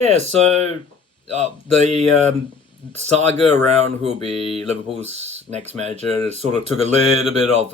Yeah, so the saga around who will be Liverpool's next manager sort of took a little bit of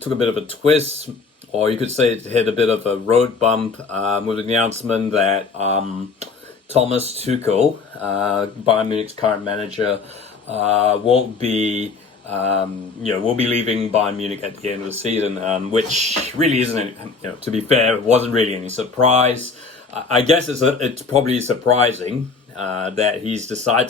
took a bit of a twist, or you could say it hit a bit of a road bump with the announcement that Thomas Tuchel, Bayern Munich's current manager, won't be will be leaving Bayern Munich at the end of the season, which really isn't, to be fair, it wasn't really any surprise. I guess it's probably surprising that he's decided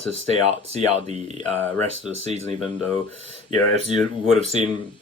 to see out the rest of the season, even though, as you would have seen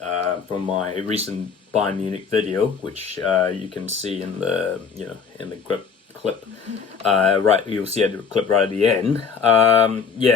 from my recent Bayern Munich video, which you can see in the, in the clip. Right, you'll see a clip right at the end.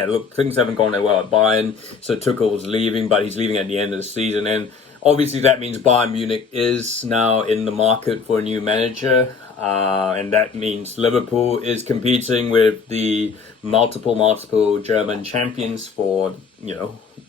Look, things haven't gone that well at Bayern, so Tuchel was leaving, but he's leaving at the end of the season, and obviously that means Bayern Munich is now in the market for a new manager, and that means Liverpool is competing with the multiple German champions for,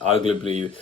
arguably,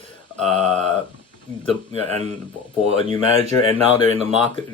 and for a new manager, and now they're in the market,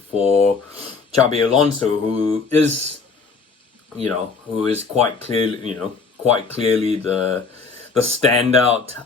for Xabi Alonso, who is quite clearly the standout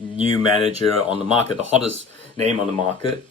new manager on the market, the hottest name on the market.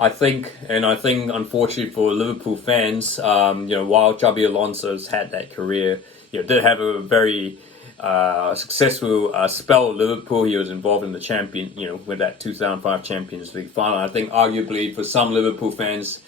I think, unfortunately for Liverpool fans, while Xabi Alonso's had that career, did have a very successful spell at Liverpool. He was involved in the with that 2005 Champions League final. I think arguably for some Liverpool fans,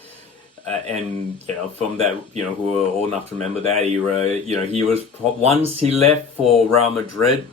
and from that, who are old enough to remember that era, he was once he left for Real Madrid,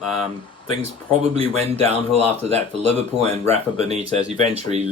things probably went downhill after that for Liverpool, and Rafa Benitez eventually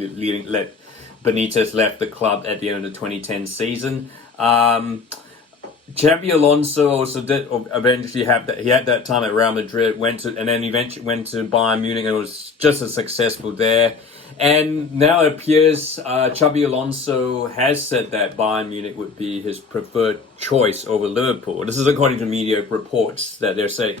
left the club at the end of the 2010 season. Xabi Alonso also did eventually have that. He had that time at Real Madrid, eventually went to Bayern Munich, and was just as successful there. And now it appears Xabi Alonso has said that Bayern Munich would be his preferred choice over Liverpool. This is according to media reports that they're saying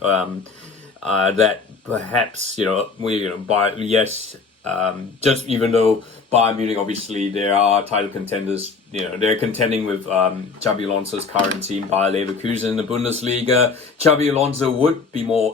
that perhaps just even though Bayern Munich, obviously, there are title contenders. They're contending with Xabi Alonso's current team, Bayer Leverkusen, in the Bundesliga. Xabi Alonso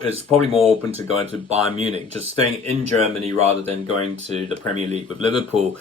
is probably more open to going to Bayern Munich, just staying in Germany rather than going to the Premier League with Liverpool.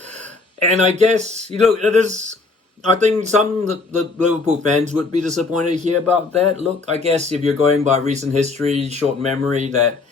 And I guess, it is. I think some of the Liverpool fans would be disappointed to hear about that. Look, I guess if you're going by recent history, short memory, that.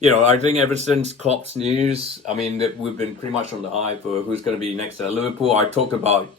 I think ever since Klopp's news, that we've been pretty much on the eye for who's going to be next at Liverpool. I talked about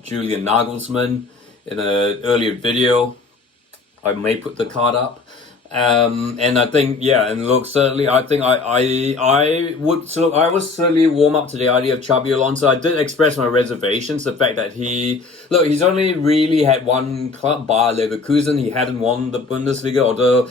Julian Nagelsmann in an earlier video. I may put the card up. And I think, and look, certainly, I think I would certainly warm up to the idea of Xabi Alonso. I did express my reservations, the fact that he's only really had one club, Bayer Leverkusen. He hadn't won the Bundesliga, although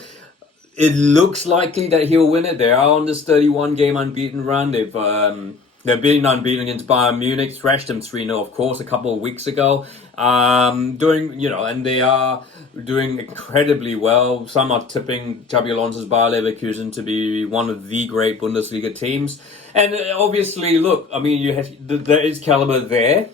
it looks likely that he'll win it. They are on this 31-game unbeaten run. They've been unbeaten against Bayern Munich, thrashed them 3-0, of course, a couple of weeks ago. And they are doing incredibly well. Some are tipping Xabi Alonso's Bayer Leverkusen to be one of the great Bundesliga teams. And obviously, look, there is caliber there.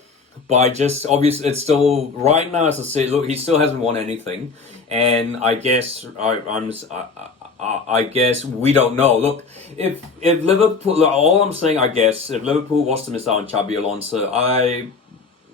But obviously, it's still right now. As I said, look, he still hasn't won anything, and I guess I guess we don't know. Look, if Liverpool, all I'm saying, I guess, if Liverpool was to miss out on Xabi Alonso, I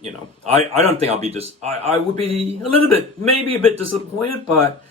don't think I'll be I would be a little bit, maybe a bit disappointed, but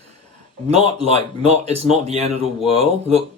it's not the end of the world. Look,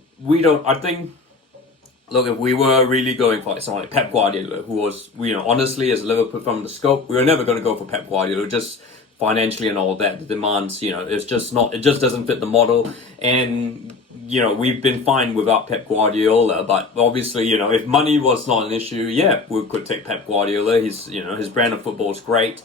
Look, if we were really going for someone like Pep Guardiola, who was, honestly, as Liverpool from the scope, we were never going to go for Pep Guardiola, just financially and all that. The demands, it just doesn't fit the model. And, we've been fine without Pep Guardiola, but obviously, if money was not an issue, we could take Pep Guardiola. His brand of football is great.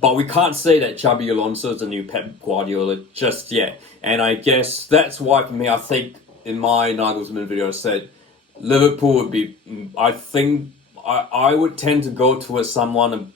But we can't say that Xabi Alonso is the new Pep Guardiola just yet. And I guess that's why, for me, I think in my Nagelsmann video I said, Liverpool would be, I think, I would tend to go towards someone a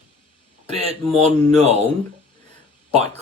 bit more known, but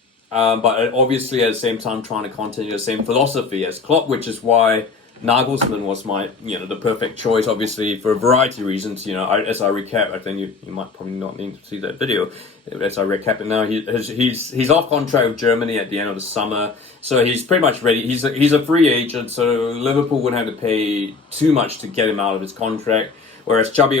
obviously at the same time trying to continue the same philosophy as Klopp, which is why Nagelsmann was my, the perfect choice, obviously, for a variety of reasons. As I recap, I think you might probably not need to see that video. As I recap it now, he's off contract with Germany at the end of the summer, so he's pretty much ready. He's a free agent, so Liverpool wouldn't have to pay too much to get him out of his contract. Whereas Xabi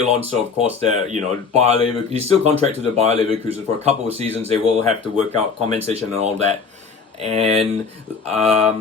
Alonso, of course, Bayer Leverkusen, he's still contracted to Bayer Leverkusen for a couple of seasons. They will have to work out compensation and all that, and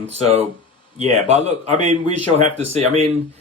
so. Yeah, but look, I mean, we shall have to see. I mean,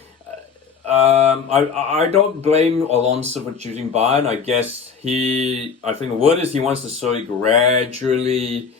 I don't blame Alonso for choosing Bayern. I think the word is he wants to slowly, gradually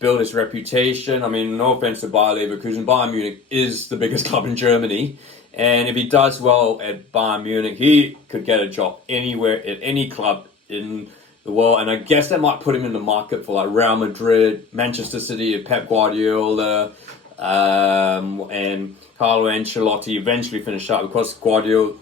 build his reputation. I mean, no offense to Bayer Leverkusen, Bayern Munich is the biggest club in Germany. And if he does well at Bayern Munich, he could get a job anywhere, at any club in the world. And I guess that might put him in the market for like Real Madrid, Manchester City, Pep Guardiola, and Carlo Ancelotti eventually finish up, because Guardiola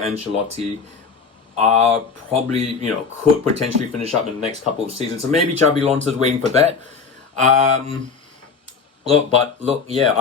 Ancelotti are probably, could potentially finish up in the next couple of seasons. So maybe Xabi Alonso's waiting for that. I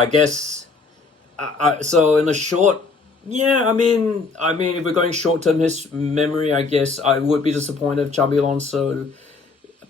guess. So in the short, I mean, if we're going short term, his memory, I guess I would be disappointed if Xabi Alonso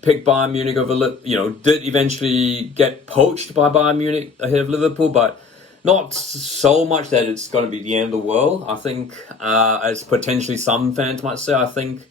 picked Bayern Munich over, did eventually get poached by Bayern Munich ahead of Liverpool, but not so much that it's going to be the end of the world. I think, as potentially some fans might say, I think,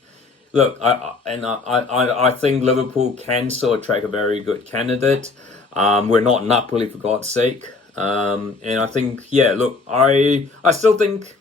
I think Liverpool can still attract a very good candidate. We're not Napoli, for God's sake. And I think, I still think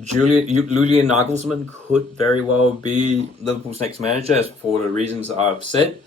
Julian Nagelsmann could very well be Liverpool's next manager, for the reasons I've said.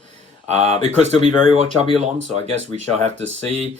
It could still be very well Xabi Alonso. I guess we shall have to see.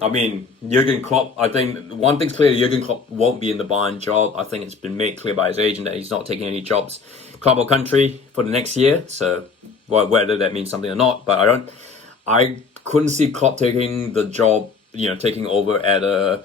I mean, Jurgen Klopp, I think one thing's clear, Jurgen Klopp won't be in the Bayern job. I think it's been made clear by his agent that he's not taking any jobs, club or country, for the next year. So, whether that means something or not, but I couldn't see Klopp taking the job, taking over at a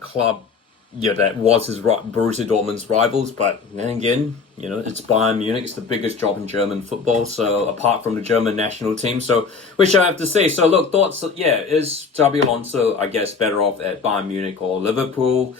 club, that was his Borussia Dortmund's rivals. But then again, it's Bayern Munich. It's the biggest job in German football. So apart from the German national team, so which I have to say. So look, thoughts. Is Xabi Alonso, I guess, better off at Bayern Munich or Liverpool?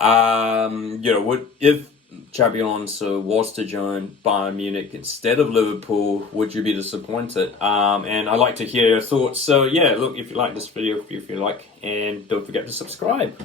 If Xabi Alonso was to join Bayern Munich instead of Liverpool, would you be disappointed? And I'd like to hear your thoughts. So look, if you like this video, if you like, and don't forget to subscribe.